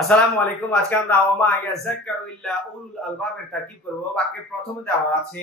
আসসালামু আলাইকুম। আজকে আমরা ওয়ামা ইয়াযাক্কারু ইল্লা উলুল আলবাবের তারকিব করব। বাক্যের প্রথমে দেওয়া আছে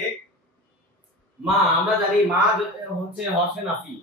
মা। আমরা জানি মা হচ্ছে হরফে নাফি।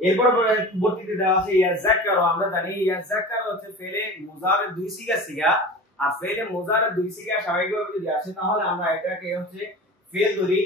এরপর পরবর্তীতে দেওয়া আছে ইয়াযাক্কারু। আমরা জানি ইয়াযাক্কারু হচ্ছে ফেলে মুজারের দুই সিগা আর ফেলে মুজারের দুই সিগা স্বাভাবিকভাবে যদি আসে তাহলে আমরা এটাকে হচ্ছে ফেল ধরি।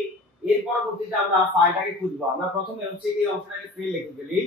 এর পরবর্তীতে আমরা ফাইলটাকে খুঁজবো। আমরা প্রথমে হচ্ছে এই অংশটাকে ফেল লিখে ফেলি।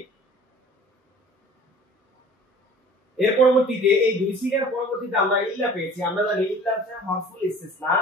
এর পরবর্তীতে এই দুই সিগার পরবর্তীতে আমরা ইল্লা পেয়েছি। আমরা জানি ইল্লা হচ্ছে হরফুল ইস্তিসনা।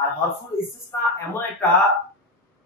আর হরফুল ইস্তিসনা এমন একটা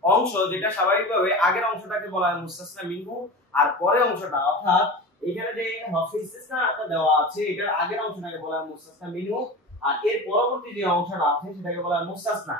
অংশ যেটা স্বাভাবিকভাবে আগের অংশটাকে বলা হয় মুস্তাসনা মিনহু, আর পরের অংশটা অর্থাৎ এখানে যে হরফুল ইস্তিসনাটা দেওয়া আছে এটার আগের অংশটাকে বলা হয় মুস্তাসনা মিনহু, আর এর পরবর্তী যে অংশটা আছে সেটাকে বলা হয় মুস্তাসনা।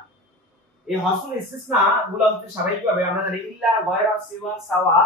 এই হরফুল ইস্তিসনা গুলো হচ্ছে স্বাভাবিকভাবে আমরা জানি ইল্লা, গায়রা, সিওয়া, সাওয়া,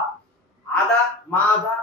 আদা, মা আদা,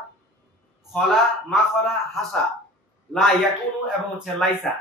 খলা, মা খলা, হাসা, লা ইয়াকুনু এবং হচ্ছে লাইসা।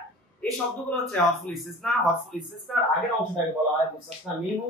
এই শব্দগুলো হচ্ছে হরফুল ইস্তিসনা। হরফুল ইস্তিসনার আগের অংশটাকে বলা হয় মুস্তাসনা মিনহু,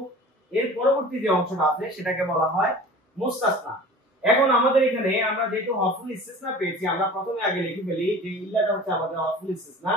এর পরবর্তী যে অংশটা আছে সেটাকে বলা হয় মুস্তাসনা। এখন আমাদের এখানে আমরা যেহেতু হরফুল ইস্তিসনা পেয়েছি, আমরা প্রথমে আগে লিখে ফেলি যে ইল্লাটা হচ্ছে আমাদের হরফুল ইস্তিসনা।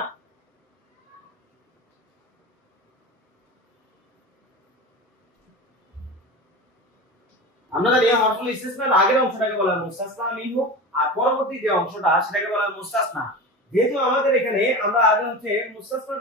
আমরা জানি হরফুল ইস্তিসনার আগের অংশটাকে বলা হয় মুস্তাসনা মিনহু, আর পরবর্তী যে অংশটা সেটাকে বলা হয় মুস্তাসনা। যেহেতু আমাদের এখানে আমরা আগে হচ্ছে মুস্তাসনার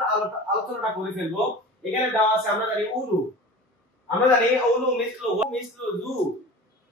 আলোচনাটা করে ফেলবো। এখানে দেওয়া আছে আমরা জানি উলু। আমরা জানি উলু মিসলু জু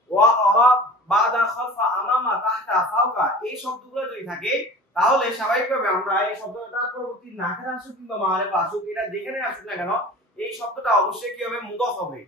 ওয়া আরাব বাদা খালফা আমামা তাহতা ফাওকা। এই শব্দগুলো যদি থাকে তাহলে স্বাভাবিকভাবে আমরা এই শব্দটার পরবর্তী নাকেরা আসুক কিংবা মারিফা আসুক, এটা যেখানে আসুক না কেন এই শব্দটা অবশ্যই কি হবে? মুদাফ হবে।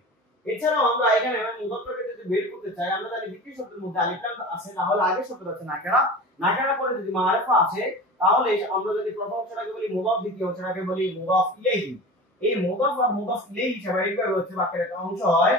এছাড়াও আমরা এখানে মুদাফটাকে যদি বের করতে চাই, আমরা জানি দ্বিতীয় শব্দের মধ্যে আলিফ লাম আছে, তাহলে আগের শব্দটা হচ্ছে নাকেরা। নাকেরা পরে যদি মারিফা আছে তাহলে আমরা যদি প্রথম অংশটাকে বলি মুদাফ, দ্বিতীয় অংশটাকে বলি মুদাফ ইলাইহি। এই মুদাফ আর মুদাফ ইলাইহি স্বাভাবিকভাবে হচ্ছে বাক্যের একটা অংশ হয়।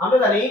আমরা জানি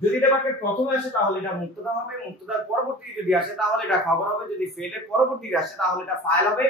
যদি এটা বাক্যের প্রথমে আসে তাহলে এটা মুবতাদা হবে, মুবতাদার পরবর্তী যদি আসে তাহলে এটা খবর হবে, যদি ফেলের পরবর্তীতে আসে তাহলে এটা ফাইল হবে,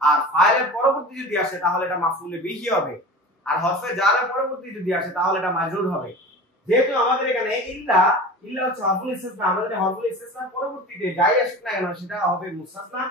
আর ফাইলের পরবর্তী যদি আসে তাহলে এটা মাফউলে বিহি হবে, আর হরফে জারের পরবর্তী যদি আসে তাহলে এটা মাজরুর হবে। যেহেতু আমাদের এখানে ইল্লা হচ্ছে হরফুল ইস্তিসনা, আমরা যদি হরফুল ইস্তিসনার পরবর্তীতে যাই আসুক না কেন সেটা হবে মুস্তাসনা।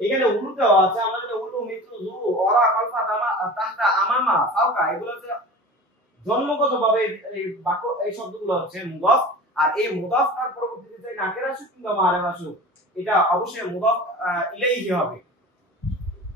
এখানে উলু দেওয়া আছে, আমরা যদি উলু মিথলু জু ওরা খালফা তাহতা আমামা ফাওকা, এগুলো হচ্ছে জন্মগতভাবে এই বাক্য এই শব্দগুলো হচ্ছে মুদাফ, আর এই মুদাফ তার পরবর্তীতে যাই নাকেরা আসুক কিংবা মারিফা আসুক এটা অবশ্যই মুদাফ ইলাইহি হবে।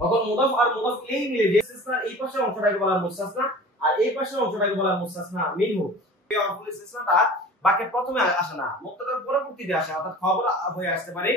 তখন মুদাফ আর মুদাফ ইলাইহি মিলে যে ইস্তিসনার এই পাশের অংশটাকে বলা হয় মুস্তাসনা, আর এই পাশের অংশটাকে বলা হয় মুস্তাসনা মিনহু। এই হরফুল ইস্তিসনাটা বাক্যের প্রথমে আসে না, মুবতাদার পরবর্তীতে আসে, অর্থাৎ খবর হয়ে আসতে পারে।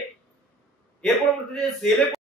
এর পরবর্তীতে ফেলে